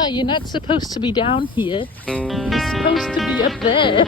No, you're not supposed to be down here. You're supposed to be up there.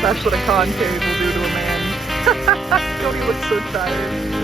That's what a concave will do to a man. Don't he look so tired?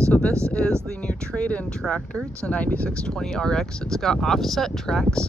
So this is the new trade-in tractor. It's a 9620 RX. It's got offset tracks.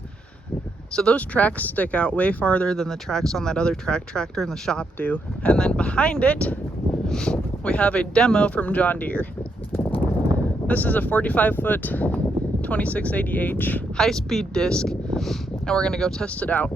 So those tracks stick out way farther than the tracks on that other tractor in the shop do. And then behind it, we have a demo from John Deere. This is a 45-foot 2680H high-speed disc, and we're gonna go test it out.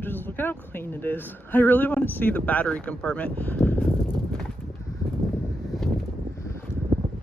Just look how clean it is. I really want to see the battery compartment.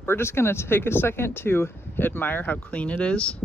We're just gonna take a second to admire how clean it is.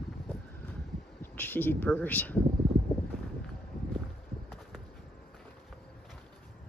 Jeepers.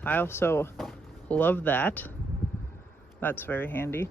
I also love that. That's very handy.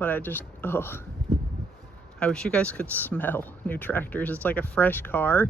But I wish you guys could smell new tractors. It's like a fresh car,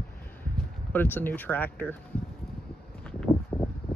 but it's a new tractor.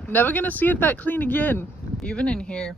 Never gonna see it that clean again. Even in here.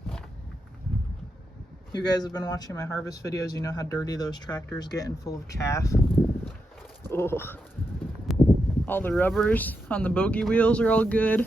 You guys have been watching my harvest videos, you know how dirty those tractors get and full of chaff. Oh. All the rubbers on the bogey wheels are all good.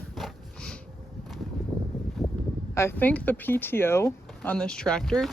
I think the PTO on this tractor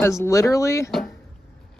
has literally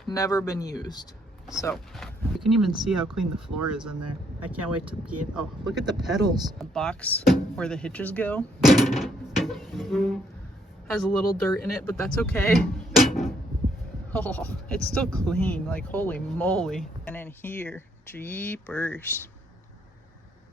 never been used. So you can even see how clean the floor is in there. I can't wait to get, oh, look at the pedals. The box where the hitches go has a little dirt in it, but that's okay. Oh, it's still clean, like holy moly. And in here, jeepers.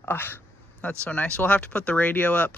Ah, that's so nice. We'll have to put the radio up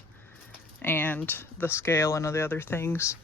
and the scale and all the other things.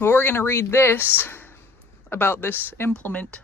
But we're gonna read this about this implement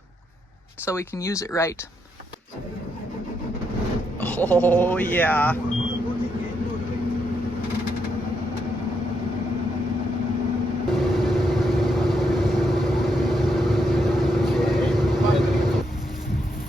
so we can use it right. Oh yeah.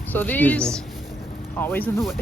So these, always in the way.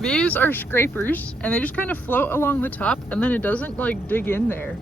These are scrapers and they just kind of float along the top and then it doesn't like dig in there.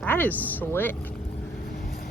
That is slick.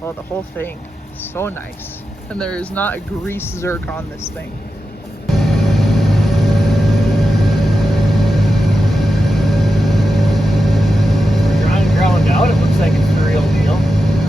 Oh, the whole thing, so nice. And there is not a grease zerk on this thing. When you're ground out, it looks like it's the real deal.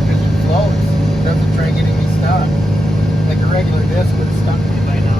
Because it floats. It doesn't try getting me stuck. Like a regular disc would have stuck me by now.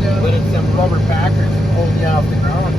Yeah. But it's them rubber packers that hold you off the ground.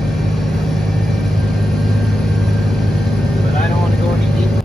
But I don't want to go any deeper.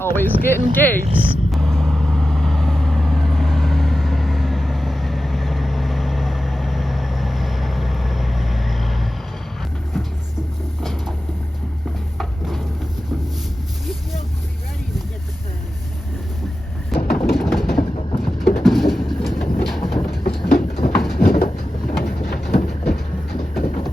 Always getting gates.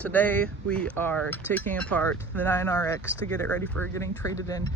Today we are taking apart the 9RX to get it ready for getting traded in,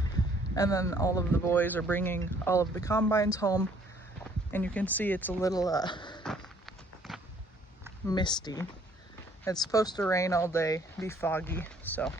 and then all of the boys are bringing all of the combines home and you can see it's a little misty. It's supposed to rain all day, be foggy, so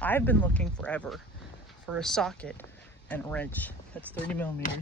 I've been looking forever for a socket and a wrench that's 30 millimeter.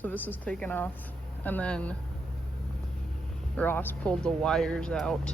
So this is taken off, and then Ross pulled the wires out.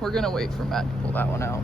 We're gonna wait for Matt to pull that one out.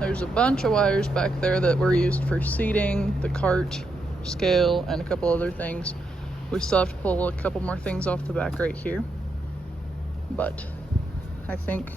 There's a bunch of wires back there that were used for seating, the cart, scale, and a couple other things. We still have to pull a couple more things off the back right here. But I think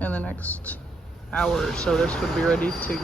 in the next hour or so, this would be ready to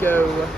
go.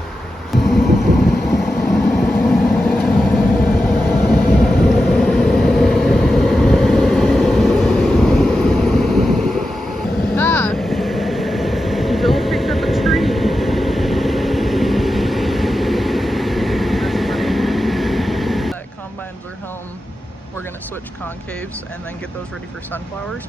We're gonna switch concaves and then get those ready for sunflowers.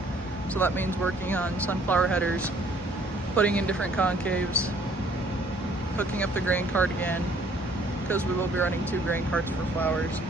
So that means working on sunflower headers, putting in different concaves, hooking up the grain cart again, because we will be running 2 grain carts for flowers.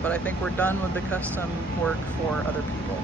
But I think we're done with the custom work for other people.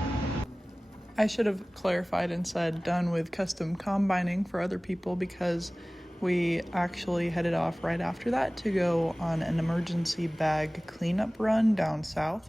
I should have clarified and said done with custom combining for other people, because we actually headed off right after that to go on an emergency bag cleanup run down south.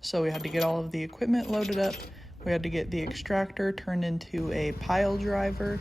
So we had to get all of the equipment loaded up. We had to get the extractor turned into a pile driver,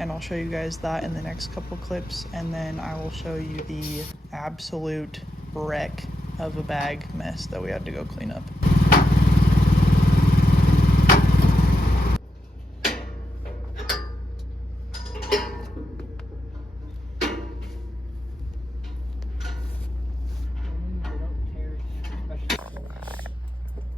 and I'll show you guys that in the next couple clips. And then I will show you the absolute wreck of a bag mess that we had to go clean up.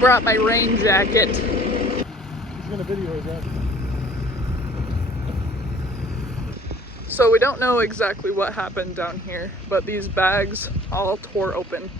brought my rain jacket. He's gonna video that. So we don't know exactly what happened down here, but these bags all tore open.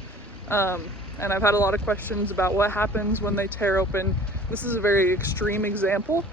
And I've had a lot of questions about what happens when they tear open. This is a very extreme example,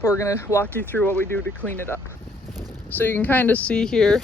but we're gonna walk you through what we do to clean it up. So you can kind of see here,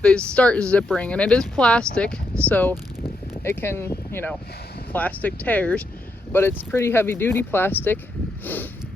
they start zippering, and it is plastic, so it can, you know, plastic tears, but it's pretty heavy duty plastic.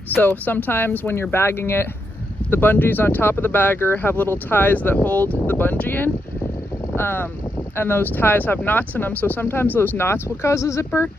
So sometimes when you're bagging it, the bungees on top of the bagger have little ties that hold the bungee in. And those ties have knots in them, so sometimes those knots will cause a zipper,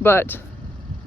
but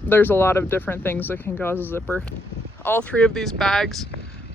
there's a lot of different things that can cause a zipper. All three of these bags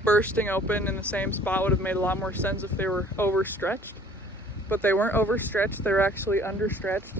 bursting open in the same spot would have made a lot more sense if they were overstretched, but they weren't overstretched, they were actually understretched.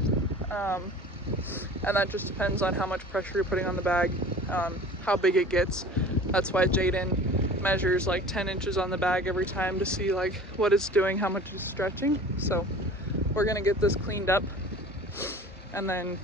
And that just depends on how much pressure you're putting on the bag, how big it gets. That's why Jaden measures like 10 inches on the bag every time to see like what it's doing, how much it's stretching. So we're gonna get this cleaned up, and then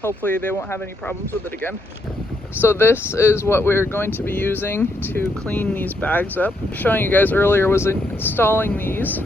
hopefully they won't have any problems with it again. So this is what we're going to be using to clean these bags up. Showing you guys earlier was installing these.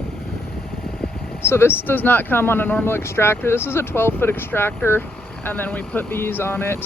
So this does not come on a normal extractor. This is a 12-foot extractor, and then we put these on it,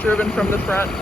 driven from the front.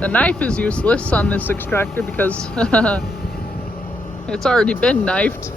The knife is useless on this extractor because it's already been knifed.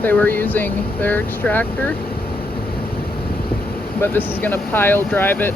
They were using their extractor, but this is gonna pile drive it.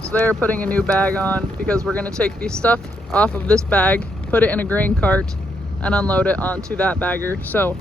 So they're putting a new bag on because we're gonna take the stuff off of this bag, put it in a grain cart, and unload it onto that bagger. So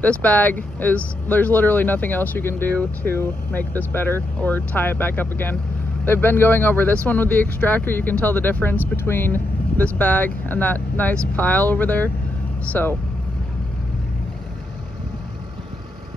this bag is, there's literally nothing else you can do to make this better or tie it back up again. They've been going over this one with the extractor. You can tell the difference between this bag and that nice pile over there. So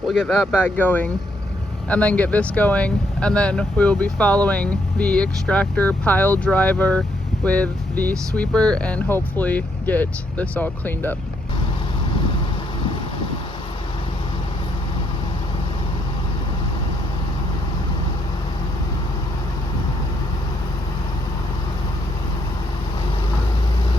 we'll get that bag going and then get this going, and then we will be following the extractor pile driver with the sweeper and hopefully get this all cleaned up.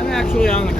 I'm actually on the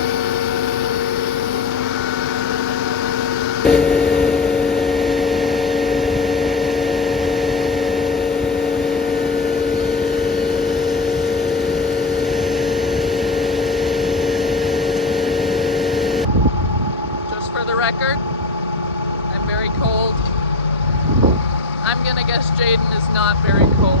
Jaden is not very cold.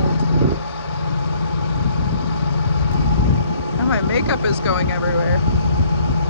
Now my makeup is going everywhere.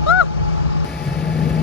Ah!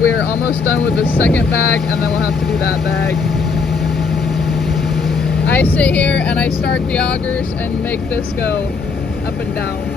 We're almost done with the second bag and then we'll have to do that bag. I sit here and I start the augers and make this go up and down.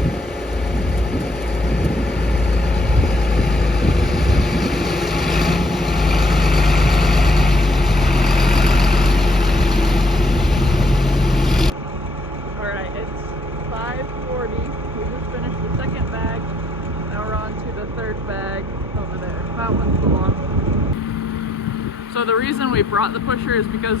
So the reason we brought the pusher is because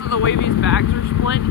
of the way these bags are split,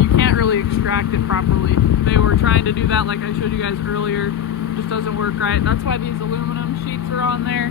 you can't really extract it properly. They were trying to do that like I showed you guys earlier, just doesn't work right. That's why these aluminum sheets are on there,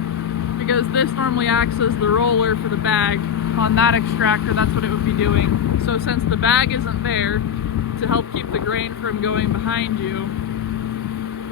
because this normally acts as the roller for the bag. On that extractor, that's what it would be doing. So since the bag isn't there to help keep the grain from going behind you,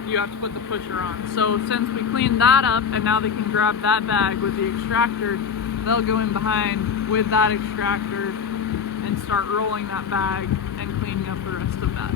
you have to put the pusher on. So since we cleaned that up and now they can grab that bag with the extractor, they'll go in behind with that extractor and start rolling that bag and cleaning up the rest of that,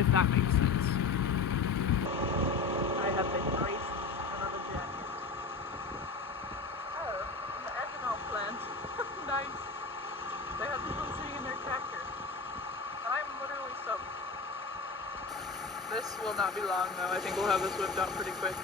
if that makes sense. I have been graced another jacket. Oh, the ethanol plant. Nice. They have people sitting in their tractor. And I'm literally soaked. This will not be long though. I think we'll have this whipped out pretty quick.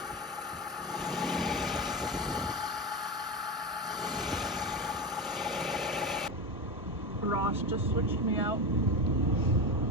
Ross just switched me out.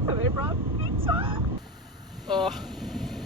They brought pizza! Oh,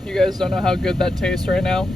you guys don't know how good that tastes right now.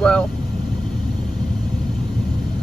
Well,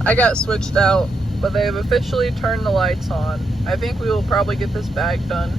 I got switched out, but they have officially turned the lights on. I think we will probably get this bag done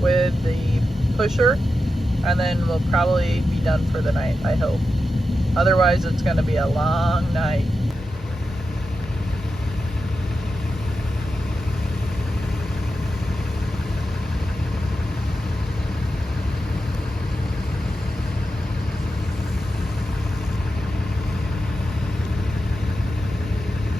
with the pusher, and then we'll probably be done for the night, I hope. Otherwise, it's gonna be a long night.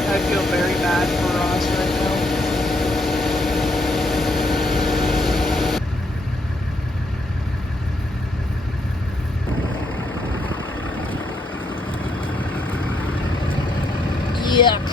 I feel very bad for Ross right now. Yuck.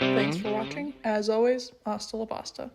Thanks for watching. As always, hasta la pasta.